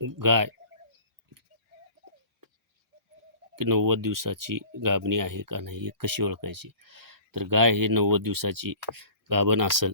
गाय 90 दिवसाची गाभणी आहे का नाही हे कशी ओळखायची? तर गाय ही 90 दिवसाची गाभण असेल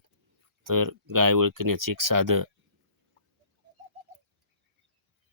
तर गाय ओळखण्याचं एक साधं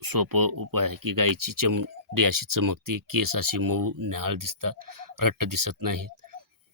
सोपं उपाय आहे की गायीची चमडी अशी चमकते, केस अशी मऊ न्याहाळ दिसतात, रट्ट दिसत नाहीत,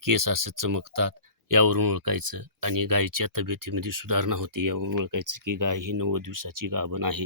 केस असे चमकतात, यावरून ओळखायचं. आणि गायीच्या तब्येतीमध्ये सुधारणा होते, यावरून ओळखायचं की गाय ही 90 दिवसाची गाभण आहे.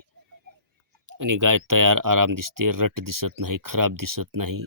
आणि गाय तयार आराम दिसते, रट दिसत नाही, खराब दिसत नाही.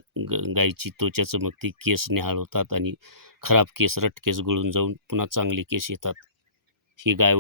गायीची त्वचा चमकते, केस निहाळ होतात आणि खराब केस, रट केस गळून जाऊन पुन्हा चांगले केस येतात. ही गाय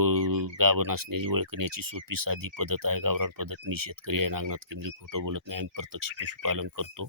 गाभण असण्याची ओळखण्याची सोपी साधी पद्धत आहे, गावरान पद्धत. मी शेतकरी आहे, नांगरात केंद्रित, खोटं बोलत नाही. आम्ही प्रत्यक्ष पशुपालन करतो.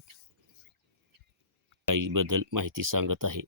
गायीबद्दल माहिती सांगत आहे.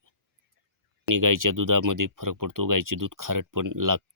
आणि गायीच्या दुधामध्ये फरक पडतो. गायीचे दूध खारट पण लागते.